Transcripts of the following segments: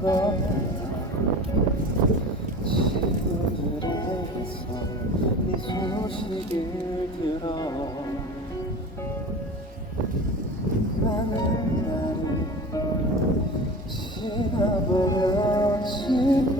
것 친구들에게서 네 소식을 들어 많은 날이 지나버렸지만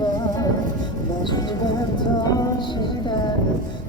마주했던 시간은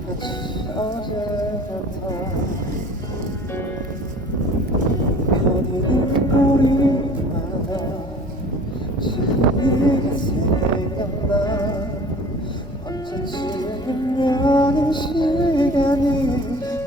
마치 어제 같아 거리는 거리마다 지금 네가 생각나 언제쯤이면 이 시간이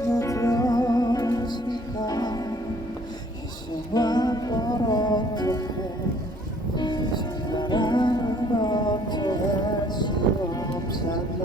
무뎌질까 이제와 뭘 어떻게 정말하는 것도 할 수 없잖아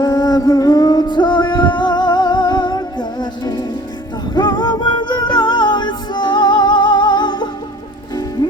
하나부터 열까지 너무 들어있어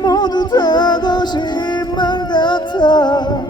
모두 다 거짓말 같아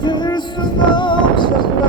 믿을 순 없잖아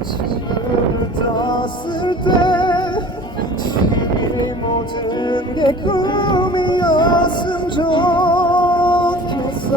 아침을 떴을 때 지금이 모든 게 꿈이었으면 좋겠어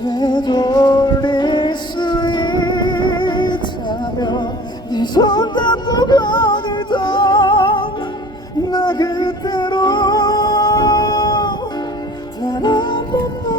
되돌릴 수 있다면 네 손 잡고 거닐던 나 그대로 단 한 번만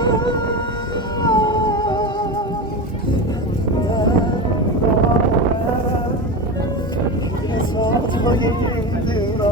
그래서 더 힘들어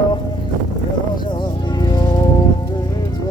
여전히 오늘도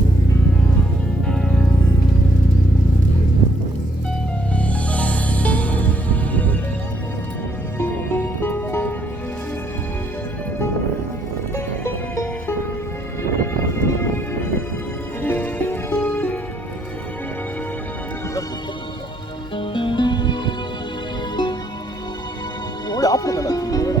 원래 앞으로 내가 뒤로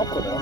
앞으로 내가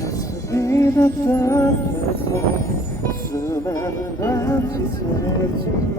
가슴이 답답해서 수많은 밤이 새지만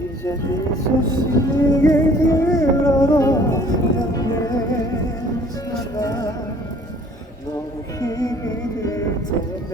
이제 네 소식을 들어도 난 괜찮아 너무 힘이 들 때면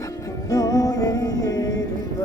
가끔 너의 이름만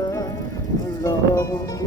불러볼게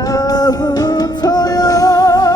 하나부터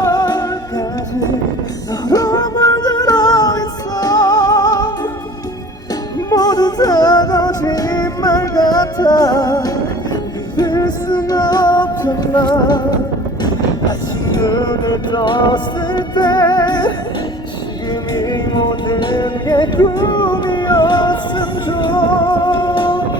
열까지 너로 물들어 있어 모두 다 거짓말 같아 믿을 순 없잖아 아침 눈을 떴을 때 지금이 모든 게 꿈이었으면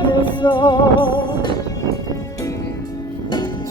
좋겠어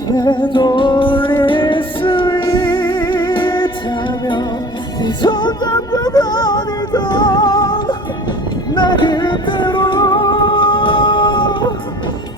되돌릴 수 있다면 네 손 잡고 거닐던 나 그대로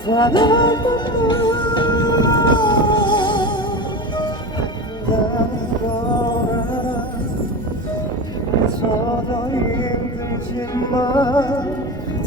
단 한 번만 더 힘들지만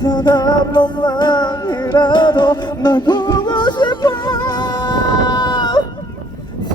단 한 번만이라도 널 보고 싶어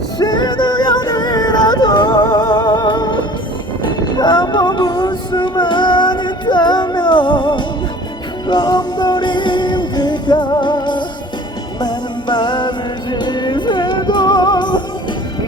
쉬는 연이라도 한번 볼 수만 있다면 그럼 덜 힘들까 많은 밤을 지새도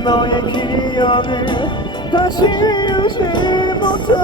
너의 기억을 다시 이루지 못할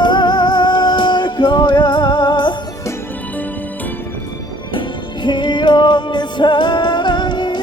거야 이런 게 사랑이라면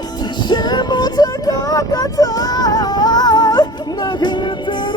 다시 못할 것 같아 나 그대로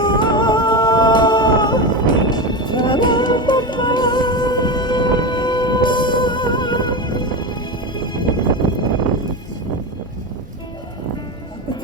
단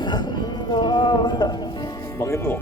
한 번만 망했노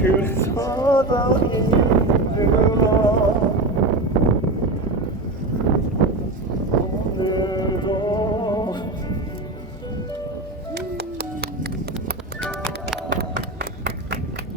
그래서 더 힘들어